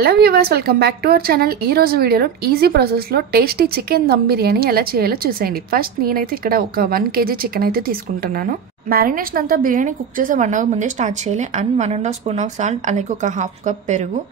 Hello viewers, welcome back to our channel. ఈ రోజు వీడియోలో ఈజీ ప్రాసెస్లో టేస్టీ చికెన్ దమ్ బిర్యానీ ఎలా చేయాలో చూసేయండి. ఫస్ట్ నేనైతే ఇక్కడ ఒక 1 kg చికెన్ అయితే తీసుకుంటున్నాను. మ్యారినేషన్ అంతా బిర్యానీ కుక్ చేసే 1 hour ముందే స్టార్ట్ చేయాలి. అండ్ 1.5 స్పూన్ ఆఫ్ సాల్ట్, అలాగే ఒక 1/2 కప్ పెరుగు.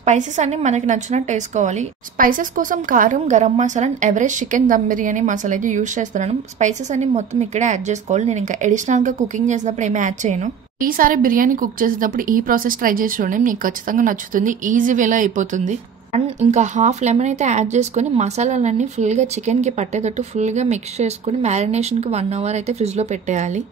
స్పైసెస్ అన్ని మనకి నచ్చినట్టు వేసుకోవాలి. స్పైసెస్ కోసం కారం, గరం మసాలా, ఎవరెస్ట్ చికెన్ దమ్ బిర్యానీ మసాలా అయితే యూజ్ చేస్తున్నాను. స్పైసెస్ అన్ని మొత్తం ఇక్కడే యాడ్ చేసుకోవాలి. నేను ఇంకా అడిషనల్గా కుకింగ్ చేసినప్పుడు ఏమీ యాడ్ చేయను. ఈసారి బిర్యానీ కుక్ చేసేటప్పుడు ఈ ప్రాసెస్ ట్రై చేసి చూడండి, మీకు ఖచ్చితంగా నచ్చుతుంది. ఈజీ వేలో అయిపోతుంది. అండ్ ఇంకా 1/2 లెమన్ అయితే యాడ్ చేసుకుని మసాలాలన్నీ ఫుల్గా చికెన్కి పట్టేటట్టు ఫుల్గా మిక్స్ చేసుకుని మ్యారినేషన్కి 1 hour అయితే ఫ్రిడ్జ్లో పెట్టేయాలి.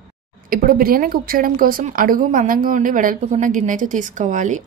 ఇప్పుడు బిర్యానీ కుక్ చేయడం కోసం అడుగు మందంగా ఉండి వెడల్పుకున్న గిన్నె అయితే తీసుకోవాలి.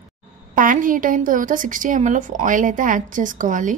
ప్యాన్ హీట్ అయిన తర్వాత 60 ml ఆఫ్ ఆయిల్ అయితే యాడ్ చేసుకోవాలి.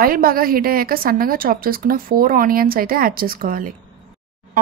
ఆయిల్ బాగా హీట్ అయ్యాక సన్నగా చాప్ చేసుకున్న 4 ఆనియన్స్ అయితే యాడ్ చేసుకోవాలి.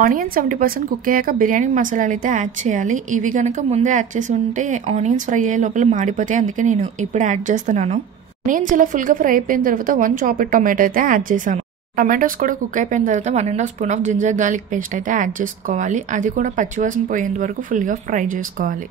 ఆనియన్ 70% కుక్ అయ్యాక బిర్యానీ మసాలాలు అయితే యాడ్ చేయాలి. ఇవి కనుక ముందే యాడ్ చేసి ఉంటే ఆనియన్స్ ఫ్రై అయ్యే లోపల మాడిపోతాయి, అందుకే నేను ఇప్పుడు యాడ్ చేస్తున్నాను. ఆనియన్స్ ఇలా ఫుల్గా ఫ్రై అయిపోయిన తర్వాత 1 చాప్డ్ టొమాటో అయితే యాడ్ చేశాను. టొమాటోస్ కూడా కుక్ అయిపోయిన తర్వాత 1.5 spoon of ginger garlic paste అయితే యాడ్ చేసుకోవాలి. అది కూడా పచ్చివాసన పోయేంత వరకు ఫుల్గా ఫ్రై చేసుకోవాలి.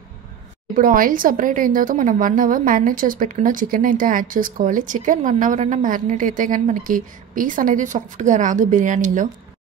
ఇప్పుడు ఆయిల్ సపరేట్ అయిన తర్వాత మనం 1 hour మ్యారినేట్ చేసి పెట్టుకున్న చికెన్ అయితే యాడ్ చేసుకోవాలి. చికెన్ 1 hour అన్న మ్యారినేట్ అయితే కానీ మనకి పీస్ అనేది సాఫ్ట్గా రాదు బిర్యానీలో.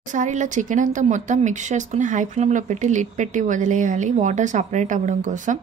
ఒకసారి ఇలా చికెన్ అంతా మొత్తం మిక్స్ చేసుకుని హై ఫ్లేమ్లో పెట్టి లిడ్ పెట్టి వదిలేయాలి, వాటర్ సపరేట్ అవ్వడం కోసం.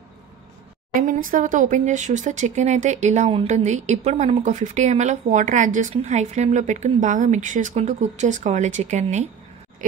5 minutes తర్వాత ఓపెన్ చేసి చూస్తే చికెన్ అయితే ఇలా ఉంటుంది. ఇప్పుడు మనం ఒక 50 ml ఆఫ్ వాటర్ యాడ్ చేసుకుని హై ఫ్లేమ్లో పెట్టుకుని బాగా మిక్స్ చేసుకుంటూ కుక్ చేసుకోవాలి చికెన్ని.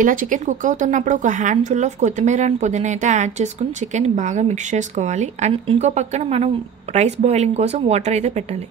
ఇలా చికెన్ కుక్ అవుతున్నప్పుడు ఒక హ్యాండ్ఫుల్ ఆఫ్ కొత్తిమీర అండ్ పుదీనా అయితే యాడ్ చేసుకుని చికెన్ బాగా మిక్స్ చేసుకోవాలి. అండ్ ఇంకో పక్కన మనం రైస్ బాయిలింగ్ కోసం వాటర్ అయితే పెట్టాలి.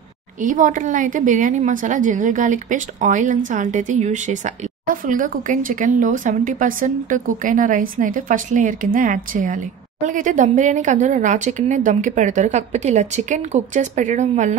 ఈ వాటర్లో అయితే biryani masala, ginger garlic paste, oil and salt అయితే యూజ్ చేసాలి. ఫుల్గా కుక్ అయిన చికెన్లో 70% కుక్ అయిన రైస్ని అయితే ఫస్ట్ లేయర్ కింద యాడ్ చేయాలి. వాళ్ళకైతే దమ్ బిర్యానీకి అందరూ రా చికెన్ని దమ్కి పెడతారు. కాకపోతే ఇలా చికెన్ కుక్ చేసి పెట్టడం వల్ల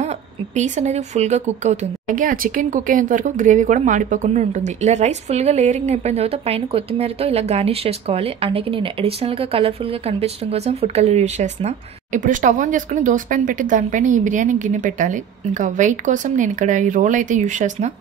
పీస్ అనేది ఫుల్గా కుక్ అవుతుంది. అలాగే ఆ చికెన్ కుక్ అయ్యేంత వరకు గ్రేవీ కూడా మాడిపోకుండా ఉంటుంది. ఇలా రైస్ ఫుల్గా లేయరింగ్ అయిపోయిన తర్వాత పైన కొత్తిమీరతో ఇలా గార్నిష్ చేసుకోవాలి. అందుకే నేను అడిషనల్గా కలర్ఫుల్గా కనిపించడం కోసం ఫుడ్ కలర్ యూజ్ చేస్తున్నా. ఇప్పుడు స్టవ్ ఆన్ చేసుకుని దోశ పైన పెట్టి దానిపైన ఈ బిర్యానీ గిన్నె పెట్టాలి. ఇంకా వెయిట్ కోసం నేను ఇక్కడ ఈ రోల్ అయితే యూజ్ చేస్తున్నా.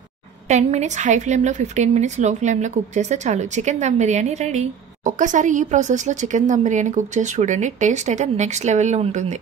10 minutes హై ఫ్లేమ్లో, 15 minutes లో ఫ్లేమ్లో కుక్ చేస్తే చాలు, చికెన్ దమ్ బిర్యానీ రెడీ. ఒక్కసారి ఈ ప్రాసెస్లో చికెన్ దమ్ బిర్యానీ కుక్ చేసి చూడండి, టేస్ట్ అయితే నెక్స్ట్ లెవెల్లో ఉంటుంది.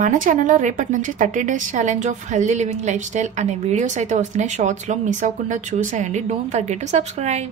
మన ఛానల్లో రేపటి నుంచి 30 days challenge of healthy living life style అనే వీడియోస్ అయితే వస్తున్నాయి. షార్ట్స్లో మిస్ అవ్వకుండా చూసేయండి. Don't forget to subscribe.